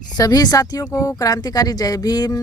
सभी साथियों को क्रांतिकारी जय भीम।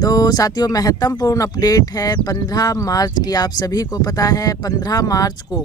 तो साथियों, महत्वपूर्ण अपडेट है 15 मार्च की। आप सभी को पता है 15 मार्च को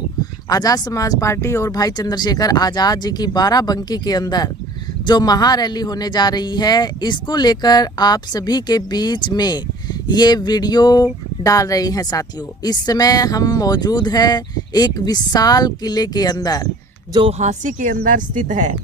आज़ाद समाज पार्टी और भाई चंद्रशेखर आज़ाद जी की बाराबंकी के अंदर जो महारैली होने जा रही है, इसको लेकर आप सभी के बीच में ये वीडियो डाल रहे हैं। साथियों, इस समय हम मौजूद हैं एक विशाल किले के अंदर जो हांसी के अंदर स्थित है,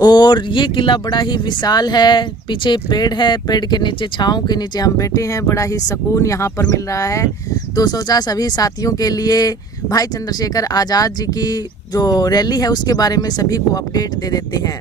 और ये किला बड़ा ही विशाल है। पीछे पेड़ है, पेड़ के नीचे छांव के नीचे हम बैठे हैं, बड़ा ही सुकून यहाँ पर मिल रहा है। तो सोचा सभी साथियों के लिए भाई चंद्रशेखर आज़ाद जी की जो रैली है उसके बारे में सभी को अपडेट दे देते हैं।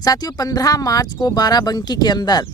साथियों, 15 मार्च को बाराबंकी के अंदर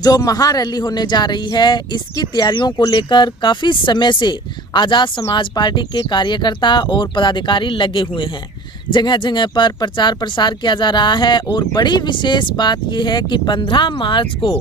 जो महारैली होने जा रही है, इसकी तैयारियों को लेकर काफ़ी समय से आज़ाद समाज पार्टी के कार्यकर्ता और पदाधिकारी लगे हुए हैं। जगह जगह पर प्रचार प्रसार किया जा रहा है, और बड़ी विशेष बात यह है कि 15 मार्च को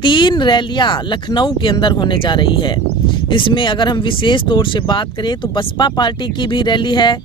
3 रैलियां लखनऊ के अंदर होने जा रही है। इसमें अगर हम विशेष तौर से बात करें तो बसपा पार्टी की भी रैली है,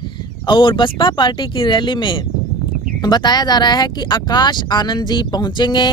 और बसपा पार्टी की रैली में बताया जा रहा है कि आकाश आनंद जी पहुंचेंगे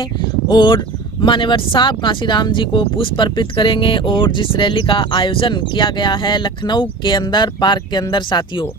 और मान्यवर साहब कांशीराम जी को पुष्प अर्पित करेंगे। और जिस रैली का आयोजन किया गया है लखनऊ के अंदर पार्क के अंदर साथियों,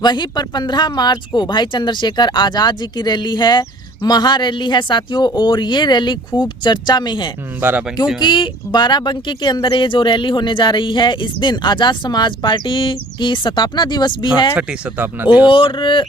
वहीं पर 15 मार्च को भाई चंद्रशेखर आज़ाद जी की रैली है, महारैली है साथियों। और ये रैली खूब चर्चा में है क्योंकि बाराबंकी के अंदर ये जो रैली होने जा रही है, इस दिन आज़ाद समाज पार्टी की स्थापना दिवस भी है, छठी स्थापना दिवस और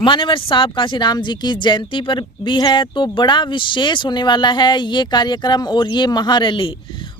मान्यवर साहब कांशीराम जी की जयंती पर भी है। तो बड़ा विशेष होने वाला है ये कार्यक्रम और ये महारैली,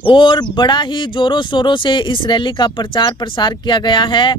और बड़ा ही जोरों शोरों से इस रैली का प्रचार प्रसार किया गया है।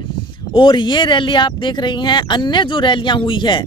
और ये रैली आप देख रही हैं, अन्य जो रैलियां हुई है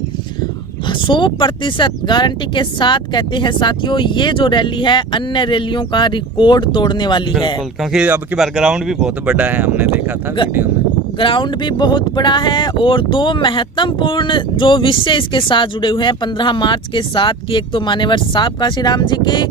100% गारंटी के साथ कहते हैं साथियों, ये जो रैली है अन्य रैलियों का रिकॉर्ड तोड़ने वाली है। क्योंकि अब की बार ग्राउंड भी बहुत बड़ा है, हमने देखा था वीडियो में। ग्राउंड भी बहुत बड़ा है, और 2 महत्वपूर्ण जो विषय इसके साथ जुड़े हुए हैं 15 मार्च के साथ, कि एक तो मान्यवर साहब कांशीराम जी के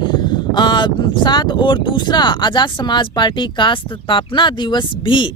साथ, और दूसरा आज़ाद समाज पार्टी का स्थापना दिवस भी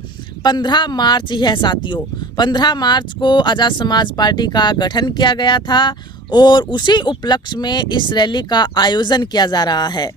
15 मार्च ही है साथियों। 15 मार्च को आज़ाद समाज पार्टी का गठन किया गया था, और उसी उपलक्ष्य में इस रैली का आयोजन किया जा रहा है।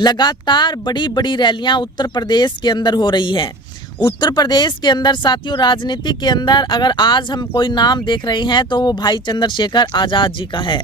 लगातार बड़ी बड़ी रैलियां उत्तर प्रदेश के अंदर हो रही हैं। उत्तर प्रदेश के अंदर साथियों, राजनीति के अंदर अगर आज हम कोई नाम देख रहे हैं तो वो भाई चंद्रशेखर आज़ाद जी का है।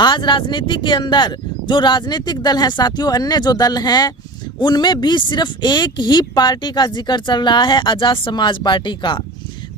आज राजनीति के अंदर जो राजनीतिक दल है साथियों, अन्य जो दल हैं उनमें भी सिर्फ एक ही पार्टी का जिक्र चल रहा है, आज़ाद समाज पार्टी का।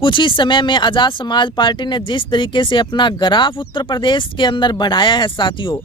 कुछ ही समय में आज़ाद समाज पार्टी ने जिस तरीके से अपना ग्राफ उत्तर प्रदेश के अंदर बढ़ाया है साथियों,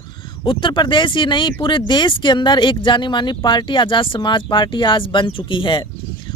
उत्तर प्रदेश ही नहीं पूरे देश के अंदर एक जानी मानी पार्टी आज़ाद समाज पार्टी आज बन चुकी है।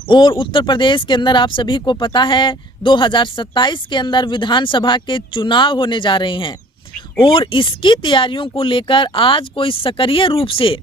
और उत्तर प्रदेश के अंदर आप सभी को पता है 2027 के अंदर विधानसभा के चुनाव होने जा रहे हैं, और इसकी तैयारियों को लेकर आज कोई सक्रिय रूप से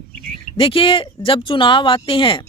देखिए, जब चुनाव आते हैं,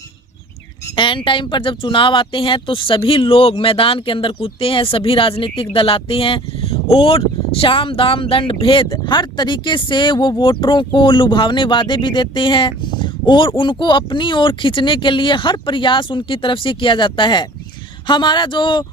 एंड टाइम पर जब चुनाव आते हैं तो सभी लोग मैदान के अंदर कूदते हैं, सभी राजनीतिक दल आते हैं, और शाम दाम दंड भेद हर तरीके से वो वोटरों को लुभावने वादे भी देते हैं, और उनको अपनी ओर खींचने के लिए हर प्रयास उनकी तरफ से किया जाता है। हमारा जो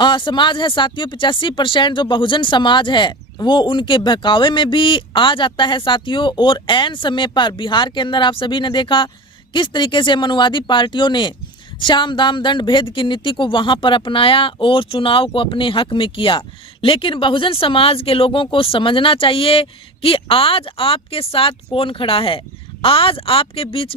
समाज है साथियों, 85% जो बहुजन समाज है वो उनके बहकावे में भी आ जाता है साथियों। और ऐन समय पर बिहार के अंदर आप सभी ने देखा किस तरीके से मनुवादी पार्टियों ने शाम दाम दंड भेद की नीति को वहां पर अपनाया और चुनाव को अपने हक में किया। लेकिन बहुजन समाज के लोगों को समझना चाहिए कि आज आपके साथ कौन खड़ा है, आज आपके बीच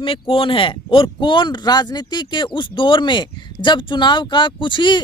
में कौन है, और कौन राजनीति के उस दौर में जब चुनाव का कुछ ही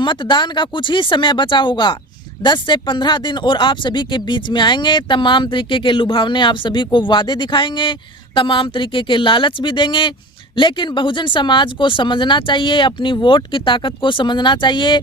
मतदान का कुछ ही समय बचा होगा, 10 से 15 दिन, और आप सभी के बीच में आएंगे, तमाम तरीके के लुभावने आप सभी को वादे दिखाएंगे, तमाम तरीके के लालच भी देंगे। लेकिन बहुजन समाज को समझना चाहिए, अपनी वोट की ताकत को समझना चाहिए।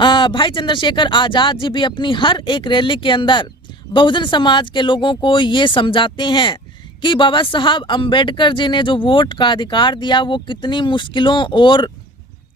भाई चंद्रशेखर आज़ाद जी भी अपनी हर एक रैली के अंदर बहुजन समाज के लोगों को ये समझाते हैं कि बाबा साहब अम्बेडकर जी ने जो वोट का अधिकार दिया वो कितनी मुश्किलों और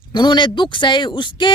उन्होंने दुख सहे, उसके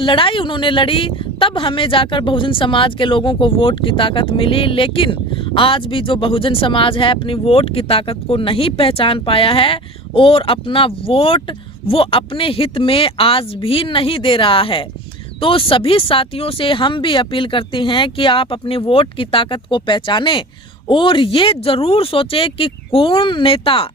लड़ाई उन्होंने लड़ी, तब हमें जाकर बहुजन समाज के लोगों को वोट की ताकत मिली। लेकिन आज भी जो बहुजन समाज है अपनी वोट की ताकत को नहीं पहचान पाया है, और अपना वोट वो अपने हित में आज भी नहीं दे रहा है। तो सभी साथियों से हम भी अपील करते हैं कि आप अपने वोट की ताकत को पहचानें और ये जरूर सोचे कि कौन नेता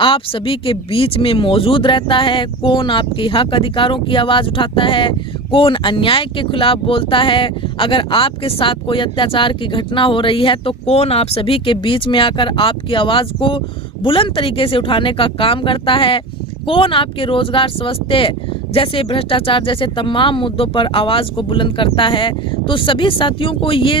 आप सभी के बीच में मौजूद रहता है, कौन आपके हक अधिकारों की आवाज़ उठाता है, कौन अन्याय के खिलाफ बोलता है। अगर आपके साथ कोई अत्याचार की घटना हो रही है तो कौन आप सभी के बीच में आकर आपकी आवाज़ को बुलंद तरीके से उठाने का काम करता है, कौन आपके रोजगार, स्वास्थ्य जैसे भ्रष्टाचार जैसे तमाम मुद्दों पर आवाज़ को बुलंद करता है। तो सभी साथियों को ये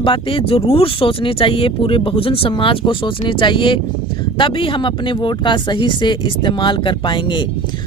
बातें ज़रूर सोचनी चाहिए, पूरे बहुजन समाज को सोचनी चाहिए, तभी हम अपने वोट का सही से इस्तेमाल कर पाएंगे।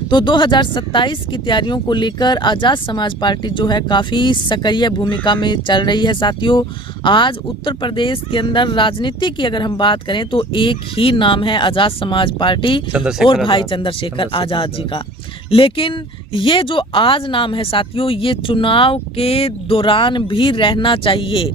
तो 2027 की तैयारियों को लेकर आज़ाद समाज पार्टी जो है काफ़ी सक्रिय भूमिका में चल रही है साथियों। आज उत्तर प्रदेश के अंदर राजनीति की अगर हम बात करें तो एक ही नाम है आज़ाद समाज पार्टी और भाई चंद्रशेखर आज़ाद जी का। लेकिन ये जो आज नाम है साथियों, ये चुनाव के दौरान भी रहना चाहिए।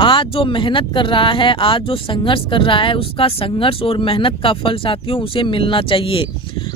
आज जो मेहनत कर रहा है, आज जो संघर्ष कर रहा है, उसका संघर्ष और मेहनत का फल साथियों उसे मिलना चाहिए।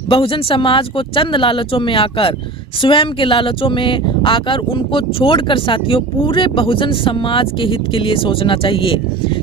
बहुजन समाज को चंद लालचों में आकर, स्वयं के लालचों में आकर उनको छोड़कर साथियों पूरे बहुजन समाज के हित के लिए सोचना चाहिए।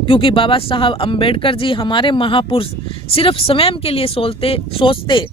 क्योंकि बाबा साहब अम्बेडकर जी हमारे महापुरुष सिर्फ स्वयं के लिए सोचते,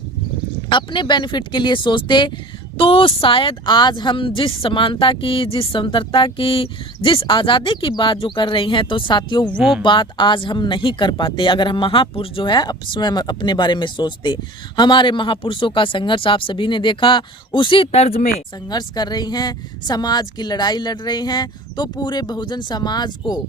अपने बेनिफिट के लिए सोचते, तो शायद आज हम जिस समानता की, जिस स्वतंत्रता की, जिस आज़ादी की बात जो कर रहे हैं, तो साथियों वो बात आज हम नहीं कर पाते अगर हम महापुरुष जो है स्वयं अपने बारे में सोचते। हमारे महापुरुषों का संघर्ष आप सभी ने देखा, उसी तर्ज में संघर्ष कर रही हैं, समाज की लड़ाई लड़ रही हैं। तो पूरे बहुजन समाज को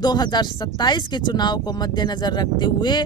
2027 के चुनाव को मद्देनजर रखते हुए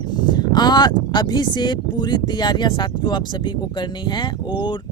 अभी से पूरी तैयारियां साथियों आप सभी को करनी है। और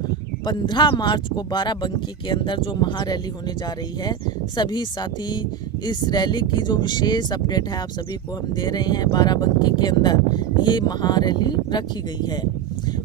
15 मार्च को बाराबंकी के अंदर जो महारैली होने जा रही है, सभी साथी इस रैली की जो विशेष अपडेट है आप सभी को हम दे रहे हैं। बाराबंकी के अंदर ये महारैली रखी गई है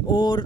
और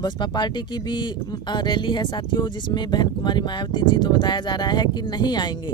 बसपा पार्टी की भी रैली है साथियों, जिसमें बहन कुमारी मायावती जी तो बताया जा रहा है कि नहीं आएंगे,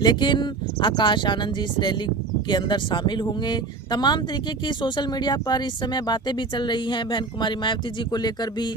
लेकिन आकाश आनंद जी इस रैली के अंदर शामिल होंगे। तमाम तरीके की सोशल मीडिया पर इस समय बातें भी चल रही हैं बहन कुमारी मायावती जी को लेकर भी,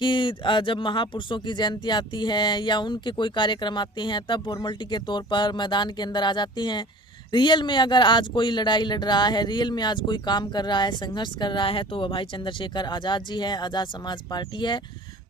कि जब महापुरुषों की जयंती आती है या उनके कोई कार्यक्रम आते हैं तब फॉर्मेलिटी के तौर पर मैदान के अंदर आ जाती हैं। रियल में अगर आज कोई लड़ाई लड़ रहा है, रियल में आज कोई काम कर रहा है, संघर्ष कर रहा है, तो वह भाई चंद्रशेखर आज़ाद जी है, आज़ाद समाज पार्टी है।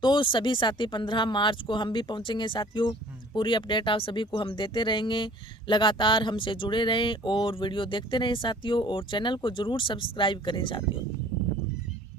तो सभी साथी 15 मार्च को हम भी पहुंचेंगे साथियों। पूरी अपडेट आप सभी को हम देते रहेंगे। लगातार हमसे जुड़े रहें और वीडियो देखते रहें साथियों, और चैनल को ज़रूर सब्सक्राइब करें साथियों।